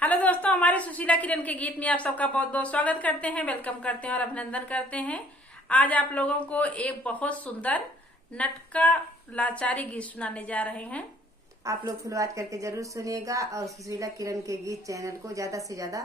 Hello दोस्तों, हमारे सुशीला किरण के गीत में आप सबका बहुत बहुत स्वागत करते हैं, वेलकम करते हैं और अभिनंदन करते हैं। आज आप लोगों को एक बहुत सुंदर नटका लाचारी गीत सुनाने जा रहे हैं। आप लोग फुलवात करके जरूर सुनिएगा और सुशीला किरण के गीत चैनल को ज्यादा से ज्यादा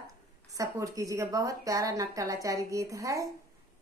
सपोर्ट कीजिएगा। बहुत प्यारा नटका लाचारी गीत है।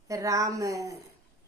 राम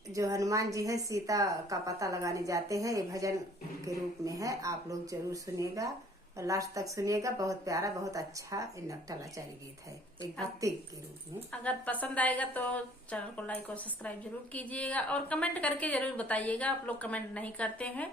जो हनुमान जी है सीता का पता लगाने जाते हैं, ये भजन के रूप में है। आप लोग जरूर सुनिएगा और लास्ट तक सुनिएगा। बहुत प्यारा, बहुत अच्छा नटका लाचारी गीत है, एक भक्ति के रूप में। अगर पसंद आएगा तो चैनल को लाइक और सब्सक्राइब जरूर कीजिएगा और कमेंट करके जरूर बताइएगा। आप लोग कमेंट नहीं करते हैं,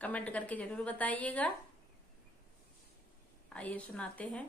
कमेंट करके जरूर बताइएगा। आइए सुनाते हैं।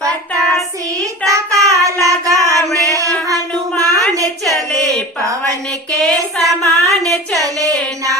पता सीता का लगाने हनुमान चले, पवन के समान चले ना।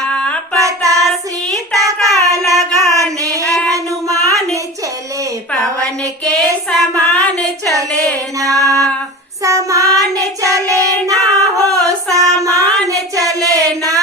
पता सीता का लगाने हनुमान चले, पवन के समान चले ना। समान चले ना हो, समान चले ना।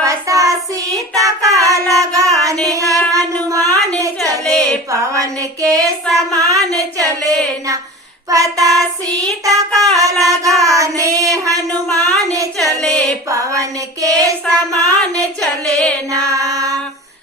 पता सीता का लगाने हनुमान चले, पवन के समान चले ना। पता सीता का लगाने हनुमान चले, पवन के समान चले ना।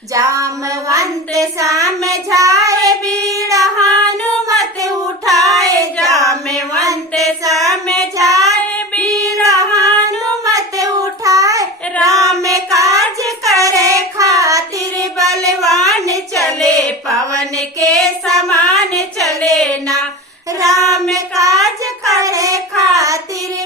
जामवंत समझाए वीर हनुमत उठाए, जामवंत समझाए वीर हनुमत उठाए। राम काज करे खातिर बलवान चले, पवन के समान चले ना। राम काज करे खातिर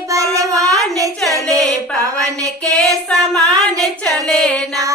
बलवान चले, पवन के समान चले ना।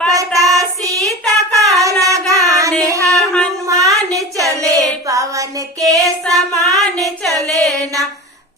पता सीता का लगाने हनुमान चले, पवन के समान चले ना।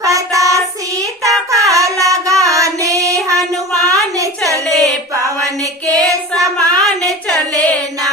पता सीता का लगाने हनुमान चले, पवन के समान चले ना।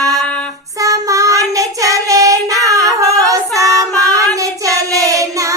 समान चले ना हो, समान चले ना।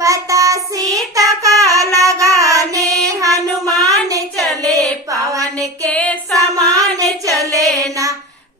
पता सीता का लगाने हनुमान चले, पवन के समान चले ना।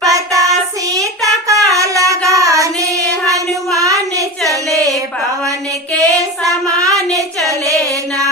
पता सीता का लगाने हनुमान चले, पवन के समान चले ना।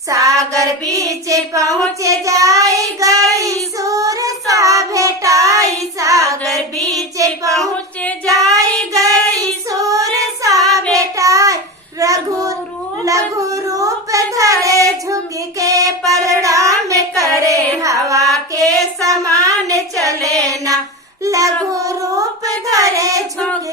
सागर बीच पहुँच जाए गई सुर सा भेटाई, सागर बीच पहुँच जाए गई सुर सा भेटाई। लघु रूप धरे झुक के प्रणाम करे, हवा के समान चले ना। लघु रूप धरे झुक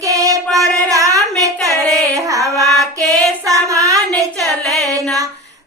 के प्रणाम करे, हवा के समान चले ना।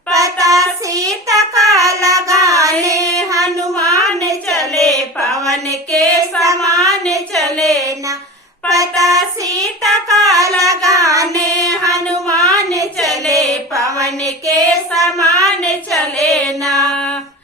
पता सीता का लगाने हनुमान चले, पवन के समान चले ना। पता सीता का लगाने हनुमान चले, पवन के समान चले ना।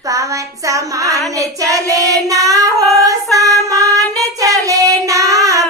पवन समान चले ना हो, समान चले ना।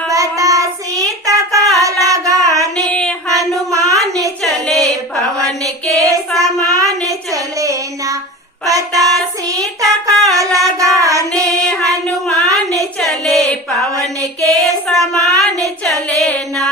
पता सीता का लगाने हनुमान चले, पवन के समान चले ना। पता सीता का लगाने हनुमान चले, पवन के समान चले ना।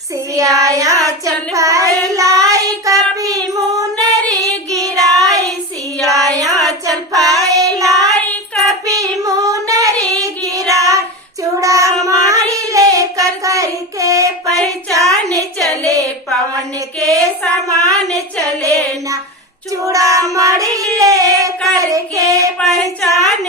सियाया चल फैलाई कभी मुनरी गिराई, सियाया चल फैलाई कभी मुनरी गिराई। चूड़ामारी लेकर करके पहचान चले, पवन के समान चले ना। चूड़ामारी लेकर के पहचान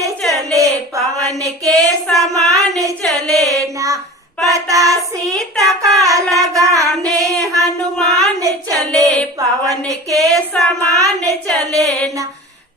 चले, पवन के समान चले ना। पता सीता का लगाने हनुमान चले, पवन के समान चले ना।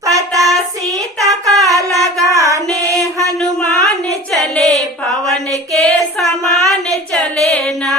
पता सीता का लगाने हनुमान चले, पवन के समान चले ना।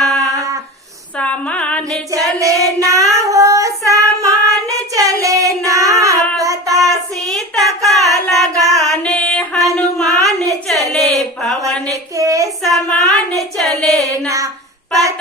समान चले ना हो, समान चले ना। पता सीता का लगाने हनुमान चले, पवन के समान चले ना। पता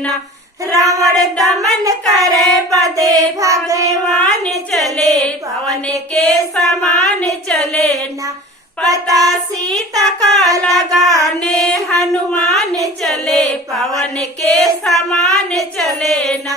ना। रावण दमन करे बदे भगवान चले, पवन के समान चले ना। पता सीता का लगाने हनुमान चले, पवन के समान चले ना।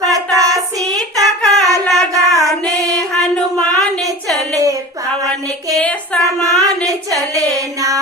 पता सीता का लगाने हनुमान चले, पवन के समान चले ना।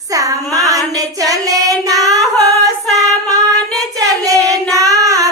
समान चले ना हो समान चले ना,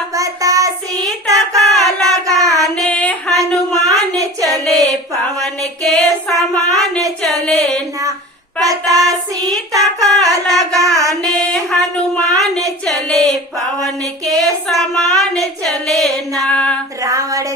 पता सीता का लगाने हनुमान चले, पवन के समान चले ना। पता सीता का लगाने हनुमान चले, पवन के समान चले ना। रावण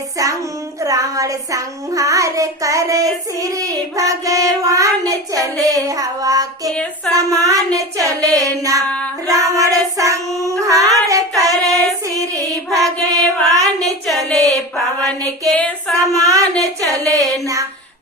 संहार करे श्री भगवान चले, हवा के समान चले ना। रावण संहार करे श्री भगवान चले, पवन के समान चले ना।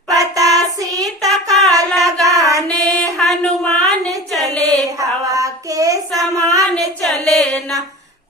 पता सीता का लगाने हनुमान चले, हवा के समान चले ना।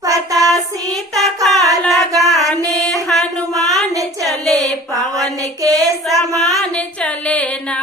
पता सीता का लगाने हनुमान चले, पवन के समान चले ना।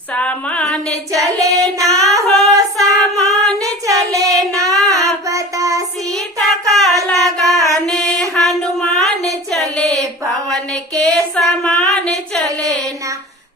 समान चले ना हो समान चले ना, पता सीता का लगाने हनुमान चले, पवन के समान चले ना।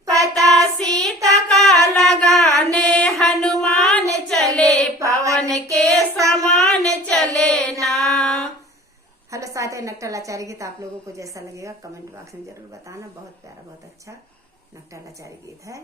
पता सीता का लगाने हनुमान चले, पवन के समान चले ना। हेलो साथियों, नकटा लाचारी गीत आप लोगों को जैसा लगेगा कमेंट बॉक्स में जरूर बताना। बहुत प्यारा, बहुत अच्छा नकटा लाचारी गीत है।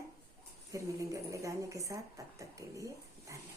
फिर मिलेंगे अगले गाने के साथ, तब तक के लिए धन्यवाद।